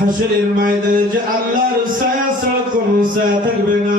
হাসরের ময়দানে যে আল্লাহর ছায়া ছাড়া কোনো ছায়া থাকবে না।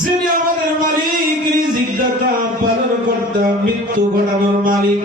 যিনি আমাদের মালিক, রিজিক দাতা, পালন কর্তা, মৃত্যু ঘটানোর মালিক,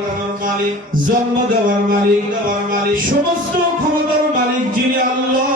জন্ম দেওয়ার মালিক, সমস্ত ক্ষমতার মালিক যিনি আল্লাহ,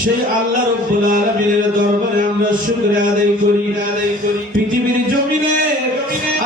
সেই আল্লাহ রাব্বুল আলামিনের দরবারে আমরা শুকরিয়া আদায় করি। পৃথিবীর জমিনে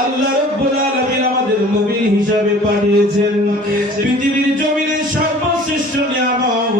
আল্লাহ রাব্বুল আলামিন আমাদের নবী হিসাবে পাঠিয়েছেন। পৃথিবীর জমিনে সর্বশ্রেষ্ঠ নিয়ামত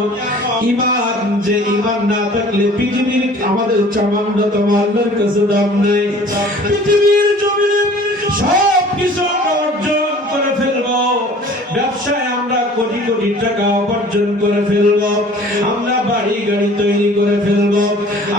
ঈমান, যে ঈমান না থাকলে পৃথিবীর আমাদের চামান্ডতম আল্লাহর কাছে দাম নাই। পৃথিবীর জমিনে সব কিছু আমরা অর্জন করে ফেলবো, ব্যবসায় আমরা কোটি কোটি টাকা উপার্জন করে ফেলবো, আমরা বাড়ি গাড়ি তৈরি করে ফেলবো,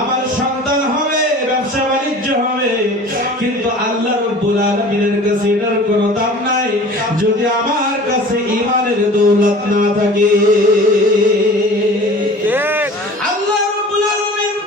আমার সন্তান হবে, ব্যবসা বাণিজ্য হবে, কিন্তু আল্লাহ রাব্বুল আলামিনের কাছে এটার কোনো দাম নাই যদি আমার কাছে ঈমানের দৌলত না থাকে। আল্লাহ রাব্বুল আলামিন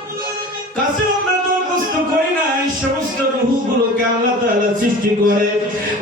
কাছে আমরা দরখাস্ত করি না, এই সমস্ত রূহগুলোকে আল্লাহ তাআলা সৃষ্টি করে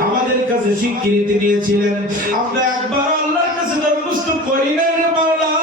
আমাদের কাছে স্বীকৃতি দিয়েছিলেন। আমরা একবার আল্লাহর কাছে দরখাস্ত করি না, রে মাওলা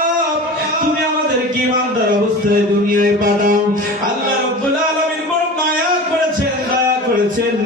তুমি আমাদেরকে ঈমানদার অবস্থায় দুনিয়ায় পাঠাও। আল্লাহ রাব্বুল আলামিন বড় মায়া করেছেন, দয়া করেছেন,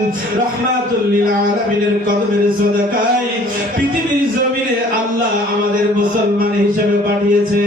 রাহমাতুল লিল আলামিনের কদমের সদকায় পৃথিবীর জমিনে আল্লাহ আমাদের মুসলমান হিসেবে পাঠিয়েছে।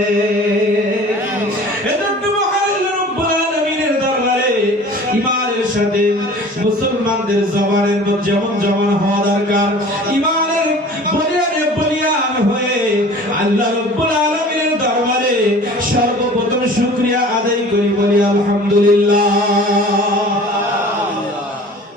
এজন্য মহান রব্বুল আলামিনের দরবারে ঈমানের সাথে মুসলমানদের জবানের মধ্যে যেমন জবান হওয়া দরকার, ঈমানের বলিয়ানে বলিয়ান হয়ে আল্লাহ রাব্বুল আলামিনের দরবারে সর্বপ্রথম শুকরিয়া আদায় করি, বলি আলহামদুলিল্লাহ।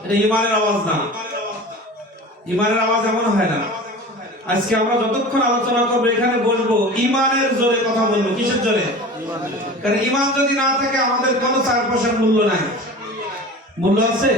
এটা ঈমানের আওয়াজ না, ঈমানের আওয়াজ এমন হয় না। আজকে আমরা যতক্ষণ আলোচনা করবো এখানে বলবো ঈমানের জোরে কথা বলবো। কিসের জোরে? কারণ ঈমান যদি না থাকে আমাদের কোনো 4 পয়সার মূল্য নাই। মূল্য আছে?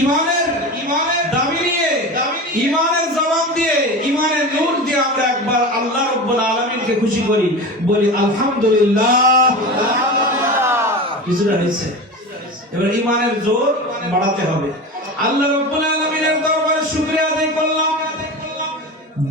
ঈমানের দাবি নিয়ে, ঈমানের জবাব দিয়ে, ঈমানের নূর দিয়ে আমরা একবার আল্লাহ রাব্বুল আলামিনকে খুশি করি, বলি আলহামদুলিল্লাহ। কিছুটা হয়েছে, এবার ঈমানের জোর বাড়াতে হবে। আল্লাহ রাব্বুল আলামিনের দরবারে শুকরিয়া আদায় করলাম।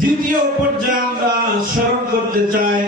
দ্বিতীয় পর্যায়ে আমরা স্মরণ করতে চাই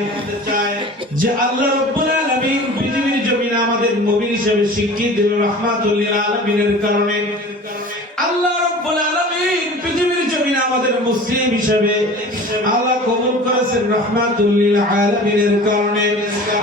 যে আল্লাহ রাব্বুল আলামিন পৃথিবীর জমিনে আমাদের নবী হিসেবে স্বীকৃতি দিলেন রাহমাতুল লিল আলামিনের কারণে। আল্লাহ রাব্বুল আলামিন পৃথিবীর জমিনে আমাদের মুসলিম হিসেবে আল্লাহ কবুল করেছেন রাহমাতুল লিল আলামিনের কারণে।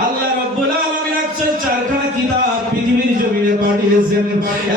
আল্লাহ রাব্বুল আলামিন 104খানা কিতাব পৃথিবীর জমিনে পাঠিয়েছেন,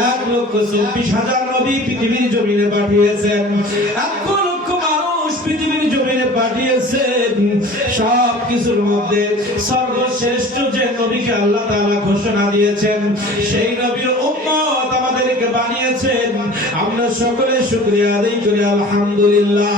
1,24,000 নবী পৃথিবীর জমিনে পাঠিয়েছেন, 1 লক্ষ মানুষ পৃথিবীর জমিনে পাঠিয়েছেন। সব কিছুর মধ্যে সর্বশ্রেষ্ঠ যে নবীকে আল্লাহ তাআলা ঘোষণা দিয়েছেন, সেই নবীর উম্মত আমাদেরকে বানিয়েছেন। আমরা সকলে শুকরিয়া আদায় করি আলহামদুলিল্লাহ।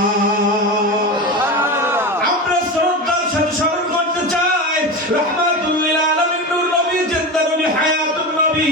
আমরা শ্রদ্ধার সাথে স্মরণ করতে চাই রাহমাতুল লিল আলামিন নূর নবী, জিন্দা নবী, হায়াতুন নবী,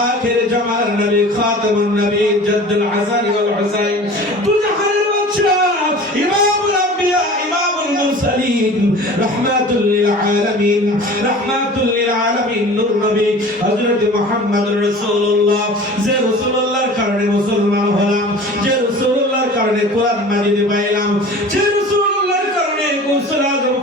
আখির জামাল নবী, খাতামুন নবী, জাদ্দুল হাসান ওয়াল হুসাইন, দুজাহানের বাদশাহ, ইমামুল আম্বিয়া, ইমামুল মুরসালিন, রাহমাতুল লিল আলামিন, রাহমাতুল লিল আলামিন নূর নবী হযরত মুহাম্মদুর রাসূলুল্লাহ। যে রাসূলুল্লাহর কারণে মুসলমান হলাম, যে রাসূলুল্লাহর কারণে কোরআন মাজিদ পাইলাম, যে রাসূলুল্লাহর কারণে গৌসুল আযম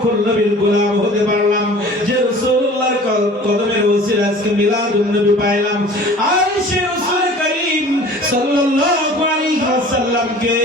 নবীর গোলাম হতে পারলাম, যে রাসূলুল্লাহর কদমের ওসিলা আজকে মিলাদুন নবী পাইলাম। আর সেই রাসূল করিম সাল্লাল্লাহু আলাইহি ওয়াসাল্লামকে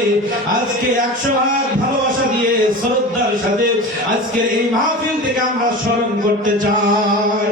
আজকে 100 ভাগ ভালোবাসা দিয়ে শ্রদ্ধার সাথে আজকের এই মাহফিল থেকে আমরা স্মরণ করতে চাই।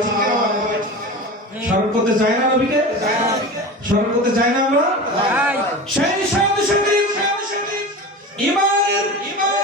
স্মরণ করতে চাই না নবীকে? স্মরণ করতে চাই না আমরা? সেই সাথে সাথে ঈমানের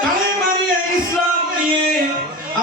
কালেমা নিয়ে, ইসলাম নিয়ে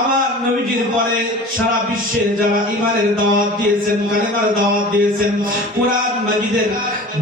আমার নবীজির পরে সারা বিশ্বে যারা ঈমানের দাওয়াত দিয়েছেন, কালেমার দাওয়াত দিয়েছেন, কোরআন মাজিদের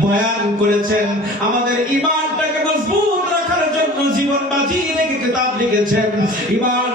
বয়ান করেছেন, আমাদের ঈমানটাকে মজবুত রাখার জন্য জীবন বাজি রেখে কিতাব লিখেছেন, ঈমান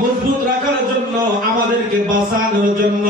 মজবুত রাখার জন্য, আমাদেরকে বাঁচানোর জন্য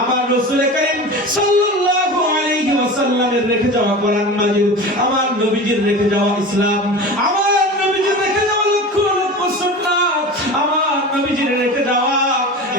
আমার রাসূল করিম সাল্লাল্লাহু আলাইহি ওয়াসাল্লামের রেখে যাওয়া কোরআন মাজিদ, আমার নবীজির রেখে যাওয়া ইসলাম, আমার নবীজির রেখে যাওয়া লক্ষ লক্ষ সুন্নাত, আমার নবীজির রেখে যাওয়া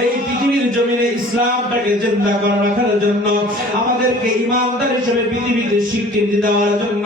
এই পৃথিবীর জমিনে ইসলামটাকে জিন্দা করে রাখার জন্য, আমাদেরকে ঈমানদার হিসেবে পৃথিবীতে স্বীকৃতি দেওয়ার জন্য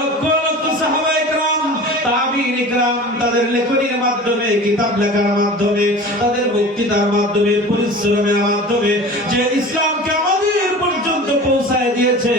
লক্ষ লক্ষ সাহাবায়ে কেরাম, তাবিঈন کرام তাদের লেখনীর মাধ্যমে কিতাব লেখার মাধ্যমে তাদের বক্তৃতার মাধ্যমে পরিশ্রমের মাধ্যমে যে ইসলামকে আমাদের পর্যন্ত পৌঁছায় দিয়েছে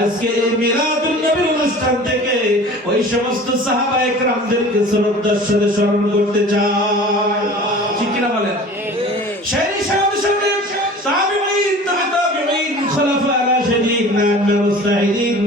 আজকে এই মিলাদুন নবীর অনুষ্ঠান থেকে ওই সমস্ত সাহাবায়ে কেরামদেরকে শ্রদ্ধার সাথে স্মরণ করতে চাই ঠিক কি না বলেন সেই সাথে সাথে তাবিঈন তাবিঈন খোলাফা রাশিদিন মুস্তাহিদিন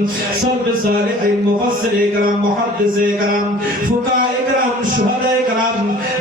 সালফ সালেহিন মুফাসসিরে کرام মুহাদ্দিসে کرام ফুকাহায়ে کرام শুহাদায়ে کرام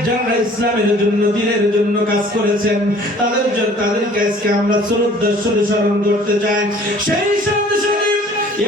যারা ইসলামের জন্য দ্বীনের জন্য কাজ করেছেন তাদেরকে আজকে আমরা শ্রদ্ধার সাথে স্মরণ করতে চাই সেই সাথে সাথে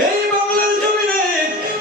এই বাংলার জমিনে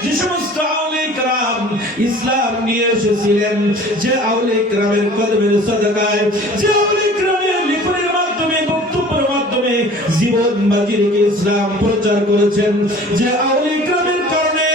যে সমস্ত আউলিয়া کرام ইসলাম নিয়ে এসেছিলেন যে আউলিয়া کرامের কদমের সাদাকায় যে আউলিয়া کرامের লিখনের মাধ্যমে বক্তব্যের মাধ্যমে জীবন বাজি রেখে ইসলাম প্রচার করেছেন যে আউলিয়া کرامের কারণে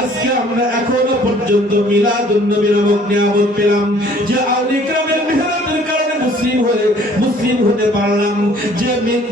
আজকে আমরা এখনো পর্যন্ত মিলাদুন নবী নামক নিয়ামত পেলাম যে আউলিয়া کرامের মেহনতের কারণে মুসলিম হতে পারলাম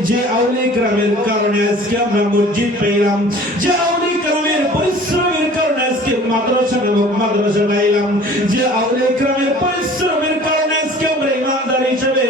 যে আউলিয়া کرامের কারণে আজকে আমরা মসজিদ পেলাম যে আউলিয়া کرامের পরিশ্রমের কারণে আজকে মাদ্রাসা নামক মাদ্রাসা পাইলাম যে আউলিয়া کرامের পরিশ্রমের কারণে আজকে আমরা ইমানদার হিসেবে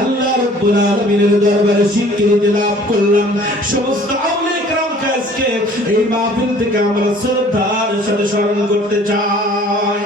আল্লাহ রাব্বুল আলামিনের দরবারে স্বীকৃতি লাভ করলাম সমস্ত আউলিয়া کرامকে আজকে এই মাহফিল থেকে আমরা শ্রদ্ধার সাথে স্মরণ করতে চাই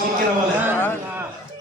ঠিক কি না বলেন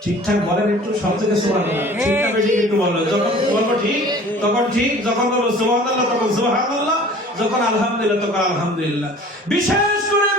ঠিকঠাক বলেন একটু সব থেকে সুবহানাল্লাহ ঠিকঠাক বেশি একটু বলো যখন বলবো ঠিক তখন ঠিক যখন বলবো সুবহানাল্লাহ তখন সুবহানাল্লাহ যখন আলহামদুলিল্লাহ তখন আলহামদুলিল্লাহ বিশেষ করে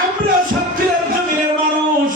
আমরা সাতক্ষীরার জমিনের মানুষ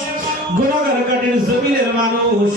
গুনাগারকাটির জমিনের মানুষ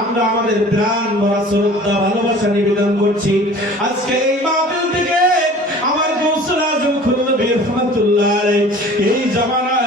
আমরা আমাদের প্রাণ ভরা শ্রদ্ধা ভালোবাসা নিবেদন করছি আজকে এই মাহফিল থেকে আমার গৌসুল আজম খুলনবী রাহমাতুল্লাহ আলাইহি এই জামানা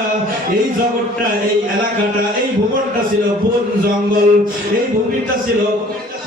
এই জগৎটা এই এলাকাটা এই ভূখণ্ডটা ছিল বন জঙ্গল এই ভূমিটা ছিল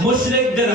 মুশরিকদের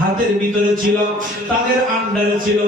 হাতের ভিতরে ছিল তাদের আন্ডারে ছিল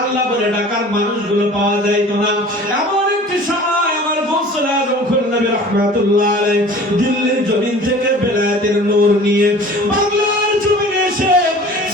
আল্লাহ বলে ডাকার মানুষগুলো পাওয়া যাইতো না এমন একটি সময় আমার গৌসুল আজম খুলনবী রাহমাতুল্লাহ আলাইহি দিল্লির জমিন থেকে বেলায়েতের নূর নিয়ে বাংলার জমিনে এসে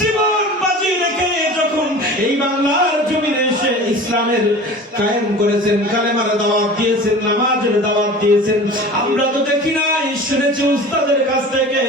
জীবন বাজি রেখে যখন এই বাংলার জমিনে এসে ইসলামের কায়েম করেছেন কালেমার দাওয়াত দিয়েছেন নামাজের দাওয়াত দিয়েছেন আমরা তো দেখি নাই শুনেছি উস্তাদের কাছ থেকে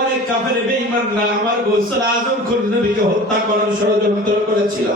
অনেক কাফের বেঈমানরা আমার গৌসুল আজম খুলনবীকে হত্যা করার ষড়যন্ত্র করেছিল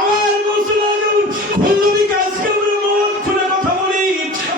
আমার গৌসুল আজম খুলনবীকে আজকে আমরা মন খুলে কথা বলি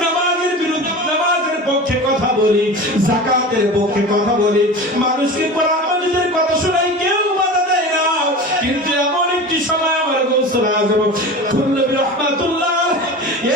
নামাজের বিরুদ্ধে নামাজের পক্ষে কথা বলি যাকাতের পক্ষে কথা বলি মানুষকে কোরআন মাজিদের কথা শোনাই কেউ বাধা দেয় না কিন্তু এমন একটি সময় আমার গৌসুল আজম খুলনবী রাহমাতুল্লাহ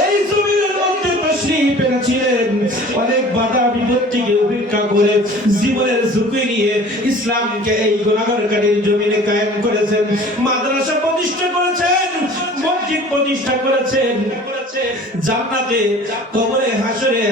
এই জমিনের মধ্যে তশরীফ এনেছিলেন অনেক বাধা বিপত্তিকে উপেক্ষা করে জীবনের ঝুঁকি নিয়ে ইসলামকে এই গুনাহগারকারীর জমিনে কায়েম করেছেন মাদ্রাসা প্রতিষ্ঠা করেছেন মসজিদ প্রতিষ্ঠা করেছেন জান্নাতে কবরে হাসরে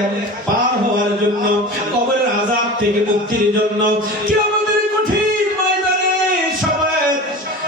পার হওয়ার জন্য কবরের আযাব থেকে মুক্তির জন্য কিয়ামতের কঠিন ময়দানে সবাই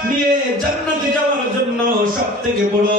নিয়ে জান্নাতে যাওয়ার জন্য সবথেকে বড়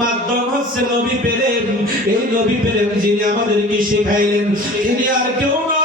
মাধ্যম হচ্ছে নবী প্রেম এই নবী প্রেম যিনি আমাদেরকে শেখাইলেন তিনি আর কেউ না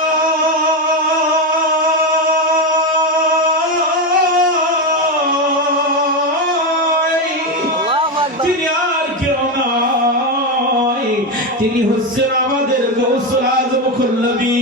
তিনি হচ্ছেন আমাদের গৌসুল আজম খুলনবী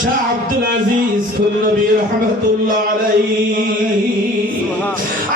শাহ আব্দুল আজিজ খুলনবী রাহমাতুল্লাহ আলাইহি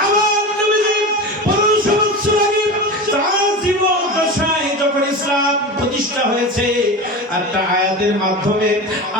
আমার নবীজি 1500 বছর আগে তার জীবন দশায় যখন ইসলাম প্রতিষ্ঠা হয়েছে একটা আয়াতের মাধ্যমে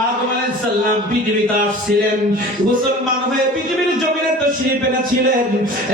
আদম আলাইহিস সালাম পৃথিবীতে আসছিলেন মুসলমান হয়ে পৃথিবীর জমিনে তশরীফ এনেছিলেন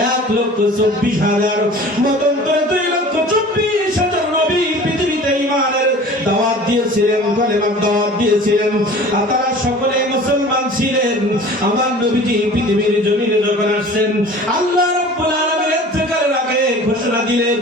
1,24,000 মতান্তরে 2,24,000 নবী পৃথিবীতে ঈমানের দাওয়াত দিয়েছিলেন কালেমার দাওয়াত দিয়েছিলেন আর তারা সকলে মুসলমান ছিলেন আমার নবীজি পৃথিবীর জমিনে যখন আসছেন আল্লাহ রাব্বুল আলামিন ইন্তেকালের আগে ঘোষণা দিলেন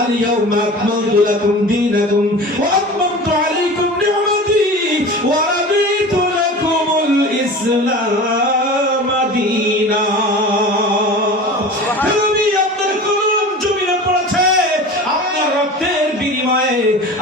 আল ইয়াউমা আকমালতু লাকুম দীনাকুম ওয়া আতমামতু আলাইকুম নি'মাতি ওয়া রাদিতু লাকুমুল ইসলাম দীনা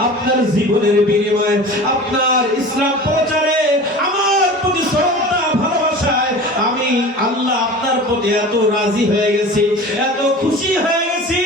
আপনার জীবনের বিনিময়ে আপনার ইসলাম প্রচারে আমার প্রতি শ্রদ্ধা ভালোবাসায় আমি আল্লাহ আপনার প্রতি এত রাজি হয়ে গেছি এত খুশি হয়ে গেছি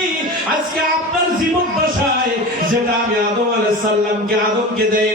আজকে আপনার জীবন দশায় যেটা আমি আদম আলাইহিস সালামকে দেই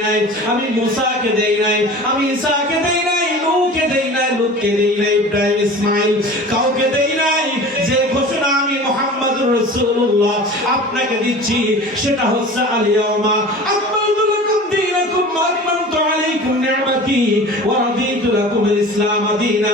আমি মুসাকে দেই নাই, আমি ঈসাকে দেই নাই, নূহকে দেই নাই, লূতকে দেই নাই, ইব্রাহিম ইসমাঈল কাউকে দেই নাই। যে ঘোষণা আমি মুহাম্মদুর রাসূলুল্লাহ আপনাকে দিচ্ছি সেটা হচ্ছে আল-ইয়াওমা আকমালতু লাকুম দীনাকুম ওয়া আতমামতু আলাইকুম নি'মাতি ওয়া রাদিতু লাকুম আল-ইসলাম দীনা।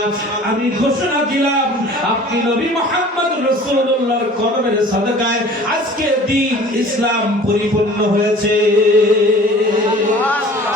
আমি ঘোষণা দিলাম আপনি নবী মুহাম্মদুর রাসূলুল্লাহর কদমের সাদাকায় আজকে দিন ইসলাম পরিপূর্ণ হয়েছে।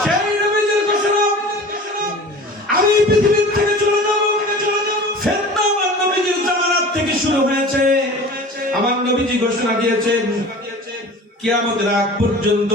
সেই নবীর ঘোষণা আমি পৃথিবীর থেকে চলে যাব, ফিতনা আমার নবীর জামানাত থেকে শুরু হয়েছে। আমার নবীজি ঘোষণা দিয়েছেন কিয়ামতের আগ পর্যন্ত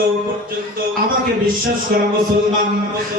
আমাকে বিশ্বাস করা মুসলমান,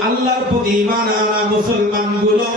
আল্লাহর প্রতি ঈমান আনা মুসলমান গুলো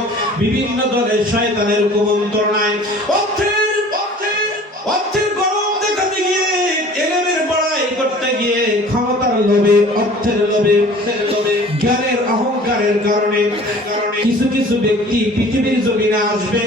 বিভিন্ন দলে শয়তানের কুমন্ত্রণায় অর্থের গরম দেখাতে গিয়ে, ইলমের বড়াই করতে গিয়ে, ক্ষমতার লোভে, অর্থের লোভে, জ্ঞানের অহংকারের কারণে কিছু কিছু ব্যক্তি পৃথিবীর জমিনে আসবে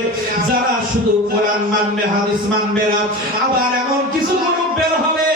যারা শুধু কোরআন মানবে, হাদিস মানবে না। আবার এমন কিছু গ্রুপ বের হবে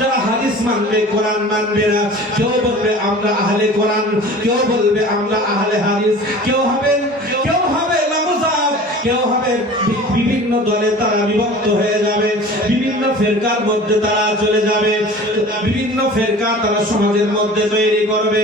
যারা হাদিস মানবে, কোরআন মানবে না। কেউ বলবে আমরা আহলে কোরআন, কেউ বলবে আমরা আহলে হাদিস, কেউ হবে লামুজাব, কেউ হবে বিভিন্ন দলে তারা বিভক্ত হয়ে যাবে, বিভিন্ন ফিরকার মধ্যে তারা চলে যাবে, বিভিন্ন ফিরকা তারা সমাজের মধ্যে তৈরি করবে।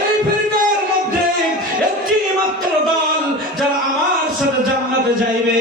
এই ফিরকার মধ্যে একটি মাত্র দল যারা আমার সাথে জান্নাতে যাইবে,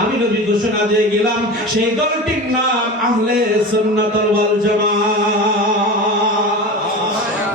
আমি নবী ঘোষণা দিয়ে গেলাম সেই দলটির নাম আহলে সুন্নাত ওয়াল জামাত।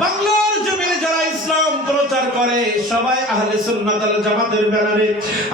বাংলার জমিনে যারা ইসলাম প্রচার করে সবাই আহলে সুন্নাত ওয়াল জামাতের ব্যানারে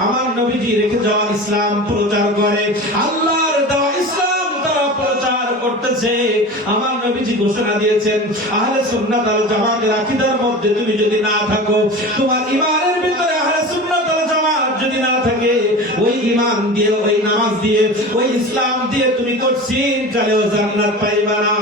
আমার নবীজি রেখে যাওয়া ইসলাম প্রচার করে, আল্লাহর দেওয়া ইসলাম তারা প্রচার করতেছে। আমার নবীজি ঘোষণা দিয়েছেন আহলে সুন্নাত ওয়াল জামাতের আকীদার মধ্যে তুমি যদি না থাকো, তোমার ঈমানের ভিতরে আহলে সুন্নাত ওয়াল জামাত যদি না থাকে, ওই ঈমান দিয়ে, ওই নামাজ দিয়ে, ওই ইসলাম দিয়ে তুমি কোনদিন কালেও জান্নাত পাইবা না।